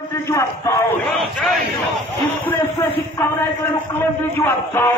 জবাব দাও। স্কুলে শিক্ষকরা এখানে মুখ্যমন্ত্রী জবাব দাও।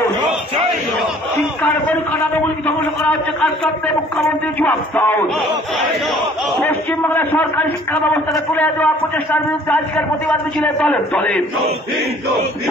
শিক্ষার পরিকাঠামোগুলিকে ধ্বংস করা হচ্ছে কার সত্ত্বে মুখ্যমন্ত্রী জবাব দাও। পশ্চিমবাংলার সরকারি শিক্ষা ব্যবস্থাকে তুলে দেওয়া প্রচেষ্টার বিরুদ্ধে আজকের প্রতিবাদ মিছিলে দলে দলে।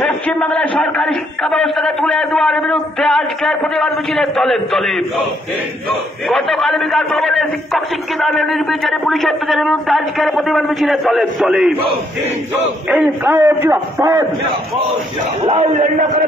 পশ্চিমবাংলার সরকারি শিক্ষা ব্যবস্থাকে তুলে দেওয়ার বিরুদ্ধে আজকের প্রতিবাদ মিছিলে দলে দলে। গতকাল বিকাশ ভবনে শিক্ষক শিক্ষিতাদের নির্বিচারে পুলিশ অত্যাচারের বিরুদ্ধে আজকের প্রতিবাদ মিছিলে দলে দলে। এই গাঁও জিরাপদ লাল এন্ডা করে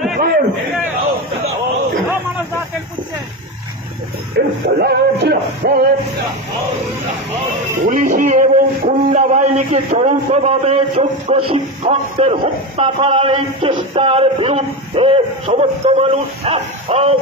পুলিশি এবং গুন্ডা বাহিনীকে যৌথভাবে যোগ্য শিক্ষকদের হত্যা করার এই চেষ্টার বিরুদ্ধে সমস্ত মানুষ এক হোক।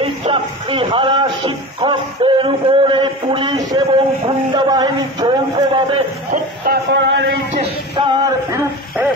এই চাকরিহারা শিক্ষকদের উপরে পুলিশ এবং গুন্ডা বাহিনী যৌথভাবে হত্যা করার এই চেষ্টার বিরুদ্ধে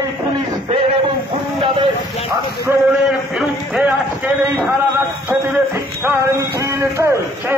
এই পুলিশদের এবং গুন্ডাদের আক্রমণের বিরুদ্ধে আজকের এই সারা রাজ্য জুড়ে ধিক্কার মিছিল চলছে।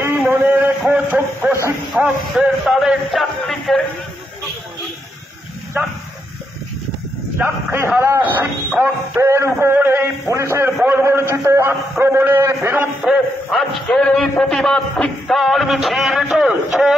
এই মনে রেখো, যোগ্য শিক্ষকদের তাদের চাকরিহারা শিক্ষকদের উপর এই পুলিশের বর্বরচিত আক্রমণের বিরুদ্ধে আজকের এই প্রতিবাদ ধিক্কার মিছিল চলছে।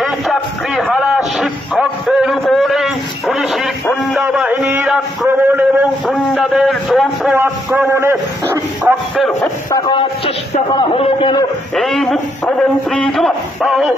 এই চাকরিহারা শিক্ষকদের উপর এই পুলিশের গুন্ডা বাহিনীর আক্রমণ এবং গুন্ডাদের যৌথ আক্রমণে শিক্ষকদের হত্যা করার চেষ্টা করা হলো কেন? এই মুখ্যমন্ত্রী জবাব দাও।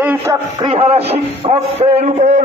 এই চাকরিহারা শিক্ষকদের উপর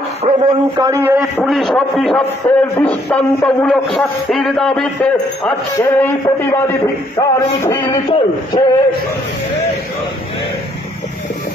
আক্রমণকারী এই পুলিশ অফিসারদের দৃষ্টান্তমূলক শাস্তির দাবিতে আজকের এই প্রতিবাদী ধিক্কার মিছিল চলছে।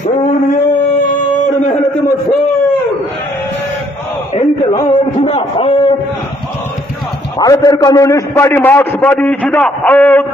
দুনিয়ার মেহনতি মজদুর ইনকলাব জিন্দাবাদ, ভারতের কমিউনিস্ট পার্টি মার্ক্সবাদী জিন্দাবাদ।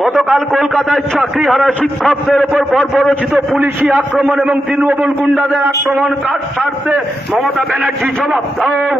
গতকাল কলকাতায় চাকরিহারা শিক্ষকদের উপর বর্বরচিত পুলিশি আক্রমণ এবং তৃণমূল গুন্ডাদের আক্রমণ কার স্বার্থে? মমতা ব্যানার্জি জবাব দাও।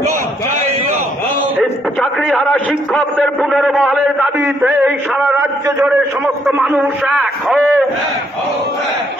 এই চাকরিহারা শিক্ষকদের পুনর্বহালের দাবিতে এই সারা রাজ্য জুড়ে সমস্ত মানুষ এক হোক।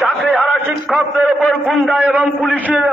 চাকরিহারা শিক্ষকদের উপর গুন্ডা এবং পুলিশের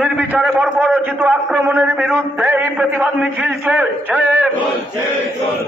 নির্বিচারে বর্বরচিত আক্রমণের বিরুদ্ধে এই প্রতিবাদ মিছিল চলছে।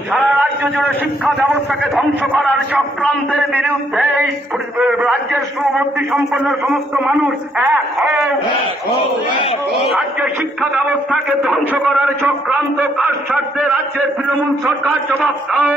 সারা রাজ্য জুড়ে শিক্ষা ব্যবস্থাকে ধ্বংস করার চক্রান্তের বিরুদ্ধে রাজ্যের সুবুদ্ধি সম্পন্ন সমস্ত মানুষ এক হোক। রাজ্যের শিক্ষা ব্যবস্থাকে ধ্বংস করার চক্রান্ত কার স্বার্থে? রাজ্যের তৃণমূল সরকার জবাব দাও।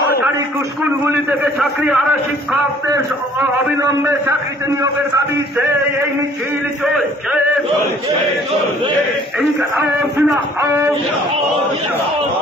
সরকারি স্কুলগুলি থেকে চাকরিহারা শিক্ষকদের অবিলম্বে চাকরিতে নিয়োগের দাবিতে এই মিছিল চলছে। এই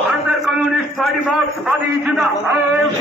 ভারতের কমিউনিস্ট পার্টি মার্ক্সবাদী জিন্দাবাদ।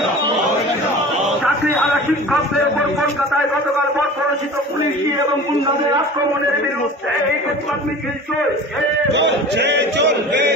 চাকরিহারা শিক্ষকদের উপর কলকাতায় গতকাল বর্বরচিত পুলিশি এবং গুন্ডাদের আক্রমণের বিরুদ্ধে এই প্রতিবাদ মিছিল চলছে।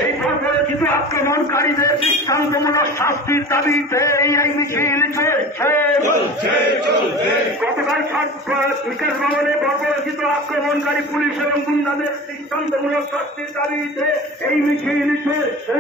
এই বর্বরচিত আক্রমণকারীদের দৃষ্টান্তমূলক শাস্তির দাবিতে এই মিছিল চলছে। গতকাল বিকাশ ভবনে বর্বরচিত আক্রমণকারী পুলিশ এবং গুন্ডাদের দৃষ্টান্তমূলক শাস্তির দাবিতে এই মিছিল চলছে।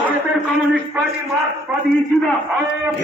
ভারতের কমিউনিস্ট পার্টি মার্ক্সবাদী জিন্দাবাদ।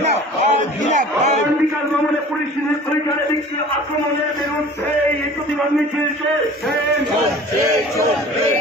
বিকাশ ভবনে পুলিশের আক্রমণের বিরুদ্ধে এই প্রতিবাদ মিছিল চলছে।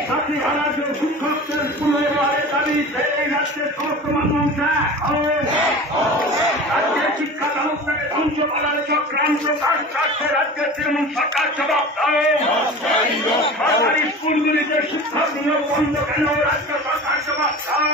চাকরিহারা শিক্ষকদের পুনর্বহালের দাবিতে এই রাজ্যের সমস্ত মানুষ রাজ্যের শিক্ষা ব্যবস্থাকে ধ্বংস করার চক্রান্ত কার স্বার্থে? রাজ্যের তৃণমূল সরকার জবাব দাও। সরকারি স্কুলগুলিতে শিক্ষক নিয়োগ বন্ধ কেন? রাজ্য সরকার জবাব দাও।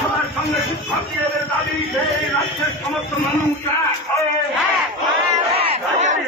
সবার সঙ্গে শিক্ষক নিয়োগের দাবিতে রাজ্যের সমস্ত মানুষ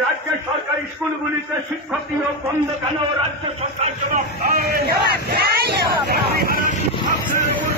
রাজ্যের সরকারি স্কুলগুলিতে শিক্ষক নিয়োগ বন্ধ কেন? রাজ্য সরকার জবাব দাও। শিক্ষকদের উপর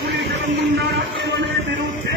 পুলিশ এবং গুন্ডার আক্রমণের বিরুদ্ধে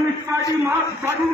কমিউনিস্ট পার্টি মার্ক্স বাদী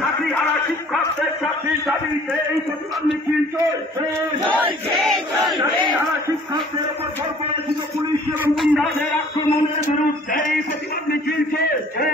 চাকরি হারা শিক্ষকদের চাকরির দাবিতে এই প্রতিবাদ মিছিল চলছে। চাকরি হারা শিক্ষকদের উপর বর্বরচিত পুলিশ এবং গুন্ডাদের আক্রমণের বিরুদ্ধে এই প্রতিবাদ মিছিল চলছে।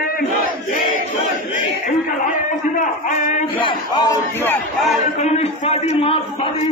কমিউনিস্ট পার্টি মার্ক্স বাদী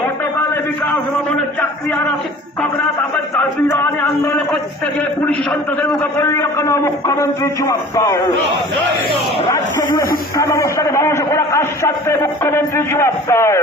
গতকালে বিকাশ ভবনের চাকরি হারা শিক্ষকরা তাদের দাবি দাওয়ানি আন্দোলন করতে গিয়ে পুলিশ সন্ত্রাসের মুখে পড়ল কেন? মুখ্যমন্ত্রী জবাব দাও। রাজ্য জুড়ে শিক্ষা ব্যবস্থাকে ধ্বংস করা কাজ ছাড়তে মুখ্যমন্ত্রী জবাব দাও।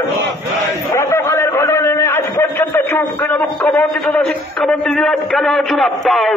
গতকালের ঘটনা নিয়ে আজ পর্যন্ত চুপ কেন মুখ্যমন্ত্রী তথা শিক্ষামন্ত্রী কেন? জবাব দাও।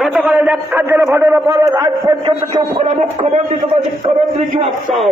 গতকালের ব্যাখ্যার ঘটনা পর আজ পর্যন্ত চুপ কেন মুখ্যমন্ত্রী তথা শিক্ষামন্ত্রী জবাব দাও।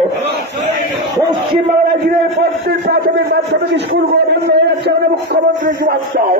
পশ্চিমবাংলায় দিনের পর দিন প্রাথমিক মাধ্যমিক স্কুলগুলো বন্ধ হয়ে যাচ্ছে মুখ্যমন্ত্রী জবাব দাও।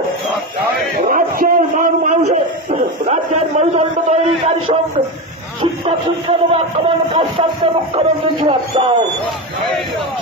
রাজ্যের মেরুদণ্ড তৈরিকারী শিক্ষক শিক্ষক আক্রমণ কাজ ছাড়তে মুখ্যমন্ত্রী জবাব দাও।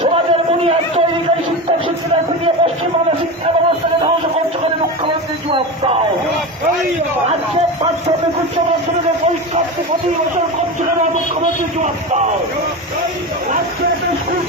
সমাজের বুনিয়াদ তৈরিকারী শিক্ষক শিক্ষিকা ফিরিয়ে পশ্চিমবঙ্গের শিক্ষা ব্যবস্থাকে ধ্বংস করছে করে মুখ্যমন্ত্রী জবাব দাও। রাজ্যের মাধ্যমিক উচ্চ মাধ্যমিকের পরীক্ষার্থী প্রতি বছর করছে করে মুখ্যমন্ত্রী জবাব দাও। রাজ্যের স্কুল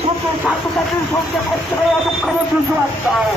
ছাত্রছাত্রীর সংখ্যা করছে করে মুখ্যমন্ত্রী জবাব দাও।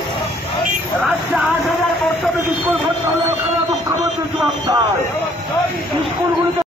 রাজ্যে 8,000 মাধ্যমিক স্কুল বন্ধ হলেও মুখ্যমন্ত্রী জবাব দাও। স্কুলগুলিতে